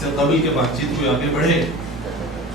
سے قبل کے بات چیت کو آگے بڑھے،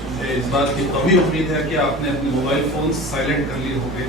مجھے اس بات کی قوی امید ہے کہ آپ نے اپنے موبائل فون سائلنٹ کر لیے ہوں گے۔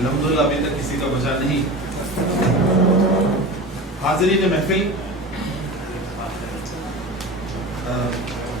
الحمدللہ ابھی تک کسی کا بچا نہیں۔ حاضرین محفل،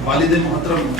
والد محترم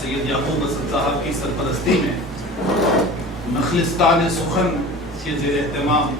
سید یعقوب اسد صاحب کی سرپرستی میں نخلستان سخن کے زیر اہتمام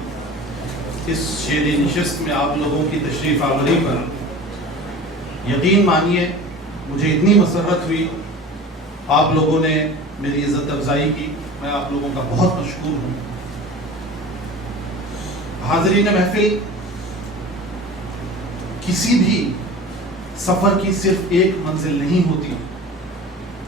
اس شعری نشست میں آپ لوگوں کی تشریف آوری پر یقین مانیے مجھے اتنی مسرت ہوئی، آپ لوگوں نے میری عزت افزائی کی، میں آپ لوگوں کا بہت مشکور ہوں۔ حاضرین محفل، کسی بھی سفر کی صرف ایک منزل نہیں ہوتی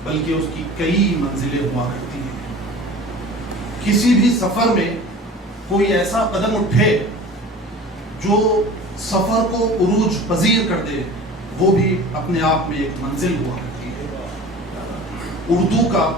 بلکہ اس کی کئی منزلیں ہوا کرتی ہیں۔ کسی بھی سفر میں کوئی ایسا قدم اٹھے جو سفر کو عروج پذیر کر دے، وہ بھی اپنے آپ میں ایک منزل ہوا کرتی ہے۔ اردو کا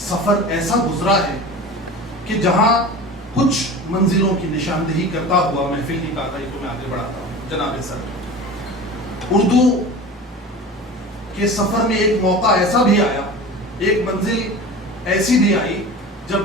سفر ایسا گزرا ہے کہ جہاں کچھ منزلوں کی نشاندہی کرتا ہوا محفل کی کارروائی کو میں آگے بڑھاتا ہوں۔ جناب سر، اردو کے سفر میں ایک موقع ایسا بھی آیا، ایک منزل ایسی بھی آئی جب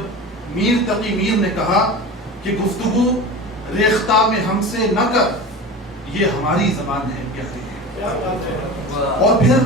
میر تقی میر نے کہا کہ گفتگو ریختہ میں ہم سے نہ کر، یہ ہماری زبان ہے پیاری ہے۔ اور پھر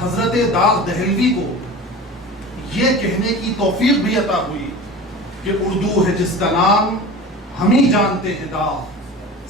حضرت داغ دہلوی کو یہ کہنے کی توفیق بھی عطا ہوئی کہ اردو ہے جس کا نام ہم ہی جانتے ہیں داغ،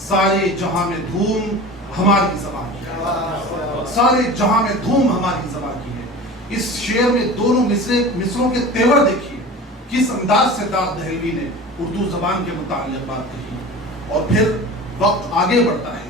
سارے جہاں میں دھوم ہماری زبان کی ہے، سارے جہاں میں دھوم ہماری زبان کی ہے۔ اس شعر میں دونوں مصروں کے تیور دیکھیے، کس انداز سے داغ دہلوی نے اردو زبان کے متعلق بات کہی۔ اور پھر وقت آگے بڑھتا ہے،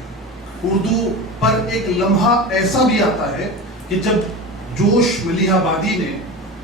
اردو پر ایک لمحہ ایسا بھی آتا ہے کہ جب جوش ملیح آبادی نے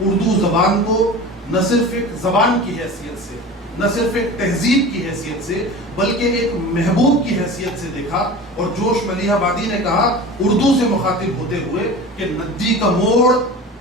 اردو زبان کو نہ صرف ایک زبان کی حیثیت سے، نہ صرف ایک تہذیب کی حیثیت سے، بلکہ ایک محبوب کی حیثیت سے دیکھا، اور جوش ملیح آبادی نے کہا اردو سے مخاطب ہوتے ہوئے کہ ندی کا موڑ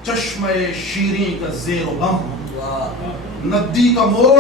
چشمہ شیریں کا زیر و بم، ندی کا موڑ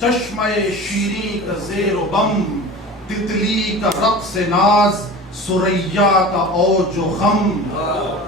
چشمہ شیریں کا زیر و بم، تتلی کا رقص ناز سریا کا اوج و خم،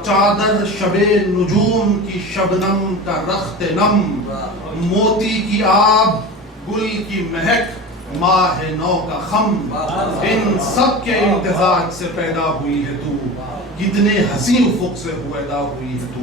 چادر شب نجوم کی شبنم کا رخت نم، موتی کی آب گل کی مہک ماہ نو کا خم، ان سب کے امتزاج سے پیدا ہوئی ہے تو، کتنے حسین افق سے پیدا ہوئی ہے تو۔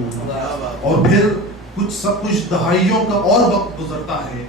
اور پھر کچھ دہائیوں کا اور وقت گزرتا ہے،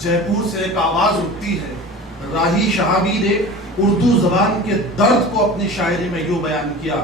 جے پور سے ایک آواز اٹھتی ہے۔ راہی شہابی نے اردو زبان کے درد کو اپنی شاعری میں یوں بیان کیا۔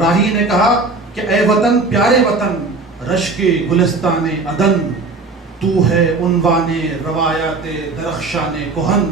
راہی نے کہا کہ اے وطن پیارے وطن، رشک گلستان عدن، تو ہے عنوان روایات درخشان کہن،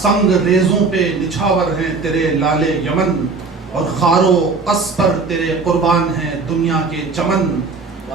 سنگ ریزوں پہ نچھاور ہیں تیرے لالے یمن، اور خار و قص پر تیرے قربان ہیں دنیا کے چمن،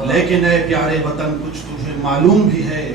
لیکن اے پیارے وطن کچھ تجھے معلوم بھی ہے،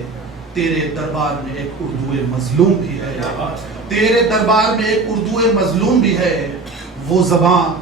تیرے دربار میں ایک اردو مظلوم بھی ہے، تیرے دربار میں ایک اردو مظلوم بھی ہے، وہ زبان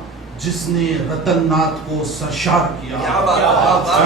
جس نے رتن ناتھ کو سرشار کیا،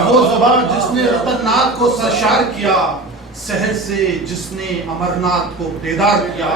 وہ زبان جس نے رتن ناتھ کو سرشار کیا، سحر سے جس نے امرناتھ کو بیدار کیا،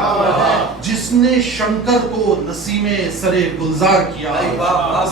جس نے شنکر کو نسیم سر گلزار کیا،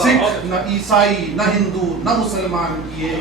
سکھ نہ عیسائی نہ ہندو نہ مسلمان کیے،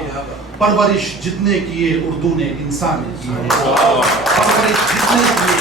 پرورش جتنے کیے اردو نے انسان کیے، پرورش جتنے کیے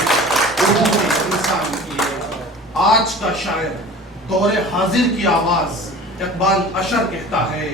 اردو نے انسان کیے۔ آج کا شاعر دور حاضر کی آواز اقبال اشر کہتا ہے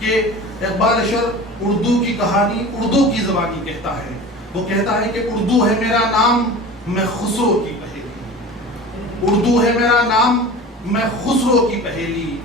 کہ اقبال اشر اردو کی کہانی اردو کی زبانی کہتا ہے۔ وہ کہتا ہے کہ اردو ہے میرا نام میں خسرو کی پہیلی، اردو ہے میرا نام میں خسرو کی پہیلی،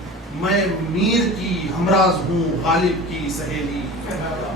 میں میر کی ہمراز ہوں غالب کی سہیلی،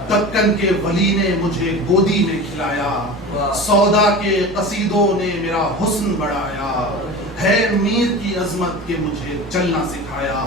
دکن کے ولی نے مجھے گودی میں کھلایا، سودا کے قصیدوں نے میرا حسن بڑھایا، ہے میر کی عظمت کے مجھے چلنا سکھایا،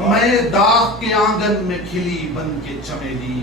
میں داغ کے آنگن میں کھلی بن کے چمیلی،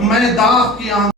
میں داغ کے آنگن